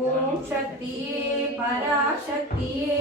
ஓம் சக்தியே பராசக்தியே,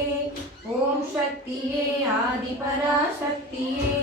ஓம் சக்தியே ஆதிபராசக்தியே,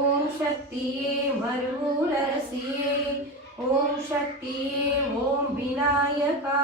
ஓம் சக்தியே மருவூரரசியே, ஓம் சக்தியே ஓம் விநாயகா,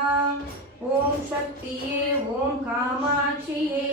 ஓம் சக்தியே ஓம் காமாட்சியே,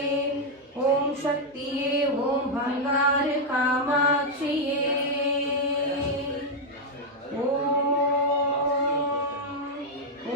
ஓம் சக்தியே ஓம் பங்காரு காமாட்சியே.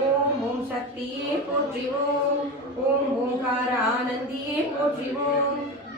ஓம் சக்தியே போற்றிவோம், ஓம் ஓங்கார ஆனந்தியே போற்றிவோம்,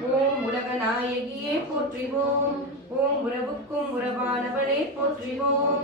ஓம் உலக நாயகியே போற்றிவோம், ஓம் உறவுக்கும் உறவானவளே போற்றிவோம்,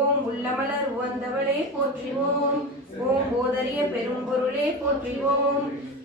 ஓம் உள்ளமலர் உவந்தவளே போற்றிவோம், ஓம் ஓதரிய பெரும்பொருளே போற்றிவோம்,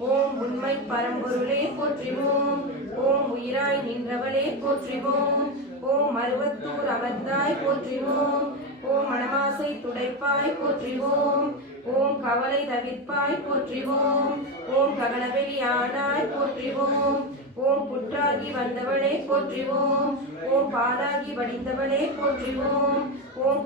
ஓம் உண்மை பரம்பொருளே போற்றிவோம், ஓம் உயிராய் நின்றவளே போற்றிவோம், ஓம் அருவத்தூர் அமர்ந்தாய் போற்றிவோம், ஓம் மணமாசை துடைப்பாய் போற்றிவோம், ஓம் கவலை தவிர்ப்பாய் போற்றிவோம், ஓம் ககனவெளி ஆனாய் போற்றிவோம், ஓம் புற்றாகி வந்தவளே போற்றிவோம், ஓம் பாலாகி வடிந்தவளே போற்றிவோம், ஓம்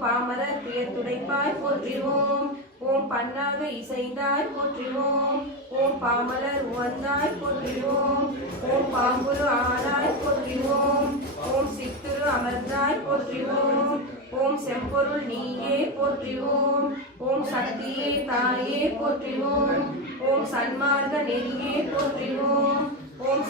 பாமரர் துயர் துடைப்பாய் போற்றிவோம், ஓம் பண்ணாக இசைந்தாய் போற்றிவோம், ஓம் பாமலர் உவந்தாய் போற்றிவோம், ஓம் பாம்புரு ஆனாய் போற்றிவோம், ஓம் சித்துரு அமர்ந்தாய் போற்றிவோம், ஓம் செம்பொருள் நீயே போற்றிவோம், ஓம் சக்தியே தாயே போற்றிவோம், ஓம் சன்மார்க்க நெறியே போற்றிவோம், ஓம்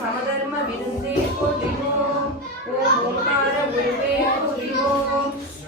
சமதர்ம விருந்தே போற்றிவோம், ஓம் ஓங்கார உருவே போற்றிவோம்,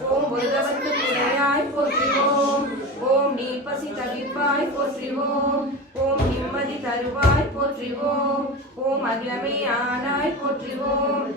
ஓம் ஒருதவத்து துணையாய் போற்றிவோம், ஓம் நீர்பசி தவிர்ப்பாய் போற்றிவோம், ஓம் நிம்மதி தருவாய் போற்றிவோம், ஓம் அகிலமே ஆனாய் போற்றிவோம்,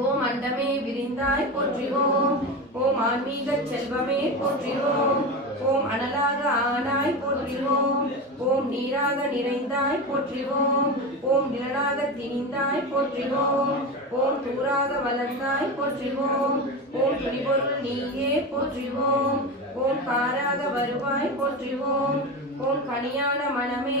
ஓம் அண்டமே விரிந்தாய் போற்றிவோம், ஓம் ஆன்மீக செல்வமே போற்றிவோம், ஓம் அனலாக ஆனாய் போற்றிவோம், ஓம் நீராக நிறைந்தாய் போற்றிவோம், ஓம் நிழலாக திணிந்தாய் போற்றிவோம், ஓம் தூராக வளர்ந்தாய் போற்றிவோம், ஓம் துணிபொருள் நீயே போற்றிவோம், ஓம் காராக வருவாய் போற்றிவோம், ஓம் கனியான மனமே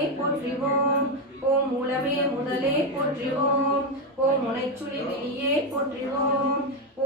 போற்றிவோம், ஓம் மூலமே முதலே போற்றிவோம், ஓம் முனைச்சுழி விழியே போற்றிவோம்,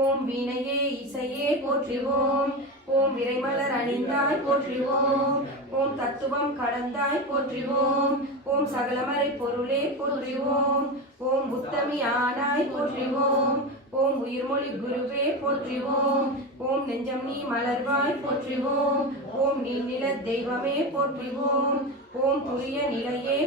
ஓம் வீணையே இசையே போற்றிவோம், ஓம் விரைமலர் அணிந்தாய் போற்றிவோம், ஓம் தத்துவம் கடந்தாய் போற்றிவோம், ஓம் சகலமறை பொருளே போற்றிவோம், ஓம் உத்தமி ஆனாய் போற்றிவோம், ஓம் உயிர்மொழி குருவே போற்றிவோம், ஓம் நெஞ்சம் நீ மலர்வாய் போற்றிவோம், ஓம் நீர்நில தெய்வமே போற்றிவோம், ஓம் துரிய நிலையே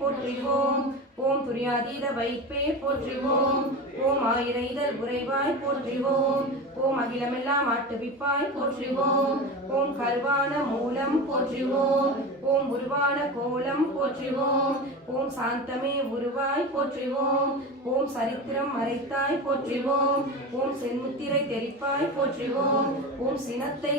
போற்றிவோம், ஓம் துரியாதீத வைப்பே போற்றிவோம், ஓம் ஆயிரைதல் உறைவாய் போற்றிவோம், ஓம் அகிலமெல்லாம் ஆட்டுவிப்பாய் போற்றிவோம், ஓம் கருவான மூலம் போற்றிவோம், ஓம் உருவான கோலம் போற்றிவோம், ஓம் சாந்தமே உருவாய் போற்றிவோம், ஓம் சரித்திரம் மறைத்தாய் போற்றிவோம், ஓம் சென்முத்திரை தெரிப்பாய் போற்றிவோம், ஓம் சினத்தை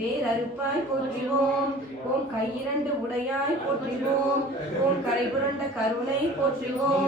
வேறறுப்பாய் போற்றிவோம், ஓம் கையிரண்டு உடையாய் போற்றிவோம், ஓம் கரைபுரண்ட கருணை போற்றிவோம்,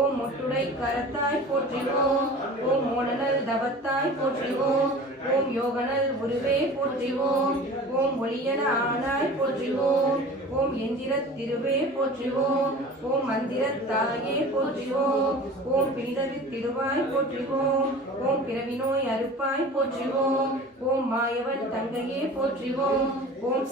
ஓம் முட்டுடை கரத்தாய் போற்றிவோம், ஓம் மோனனல் தவத்தாய் போற்றிவோம், ஓம் யோகனல் உருவே போற்றிவோம், ஓம் ஒளியன ஆனாய் போற்றிவோம், ஓம் எந்திர திருவே போற்றிவோம், ஓம் மந்திர தாயே போற்றிவோம், ஓம் பிணிதவித்திடுவாய் போற்றிவோம், ஓம் பிறவி நோய் அறுப்பாய் போற்றிவோம், ஓம் மாயவன் தங்கையே போற்றிவோம், ஓம்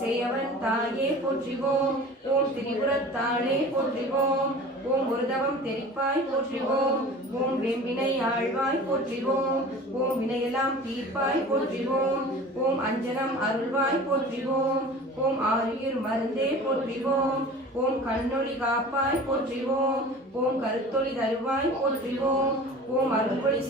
சேயவன் தாயே போற்றிவோம், ஓம் திரிபுரத்தாளே போற்றிவோம், ஓம் ஒருதவம் தெரிப்பாய் போற்றிவோம், ஓம் வெம்பினை ஆழ்வாய் போற்றிவோம், ஓம் வினையெல்லாம் தீர்ப்பாய் போற்றிவோம், ஓம் அஞ்சனம் அருள்வாய் போற்றிவோம், ஓம் ஆயுர் மருந்தே போற்றிவோம், ஓம் கண்ணொளி காப்பாய் போற்றிவோம், ஓம் கருத்தொளி தருவாய் போற்றிவோம், ஓம் அருள்வொளி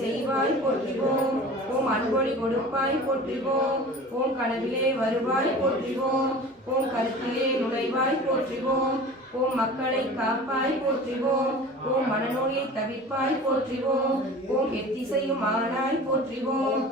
செய்வாய் போற்றிவோம், ஓம் அன்பொளி கொடுப்பாய் போற்றிவோம், ஓம் கனவிலே வருவாய் போற்றிவோம், ஓம் கருத்திலே நுழைவாய் போற்றிவோம், ஓம் மக்களை காப்பாய் போற்றிவோம், ஓம் மனநோயை தவிர்ப்பாய் போற்றிவோம், ஓம் எத்திசையும் ஆனாய் போற்றிவோம்,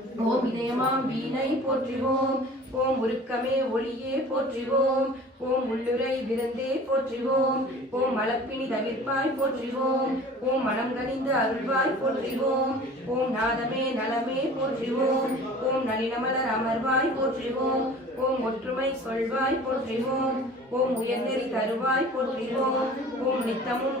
ஓம் இதயமாம் வீணை போற்றிவோம், ஓம் உருக்கமே ஒளியே போற்றிவோம், ஓம் உள்ளுரை விருந்தே போற்றிவோம், ஓம் மலப்பினி தவிர்ப்பாய் போற்றிவோம், ஓம் மனம் கனிந்து அருள்வாய் போற்றிவோம், ஓம் நாதமே நலமே போற்றிவோம், ஓம் நளினமலர் அமர்வாய் போற்றிவோம், ஓம் ஓம் ஒற்றுமை சொல்வாய் போற்றிவோம் ஓம் உயர்நெறி தருவாய் போற்றிவோம் ஓம் நித்தமும்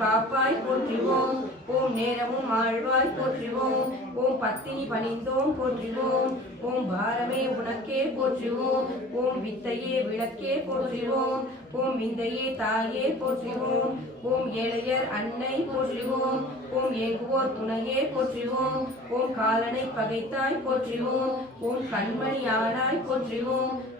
காப்பாய் போற்றிவோம் ஓம் நேரமும் ஆழ்வாய் போற்றிவோம் ஓம் பத்தினி பணிந்தோம் போற்றிவோம் ஓம் பாரமே உனக்கே போற்றிவோம் ஓம் வித்தையே விளக்கே போற்றிவோம் ஓம் விந்தையே தாயே போற்றிவோம் ஓம் ஏழையர் அன்னை போற்றிவோம் ஓம் ஏங்குவோர் துணையே போற்றிவோம் ஓம் காலனை பகைத்தாய் போற்றிவோம் ஓம் கண்மணி ஆனாய் போற்றிவோம்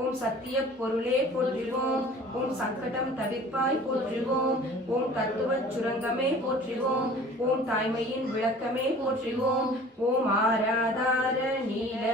ஓம் சத்திய பொருளே போற்றிவோம் ஓம் சங்கடம் தவிர்ப்பாய் போற்றிவோம் ஓம் தத்துவ சுரங்கமே போற்றிவோம் ஓம் தாய்மையின் விளக்கமே போற்றிவோம் ஓம் ஆராதார நீல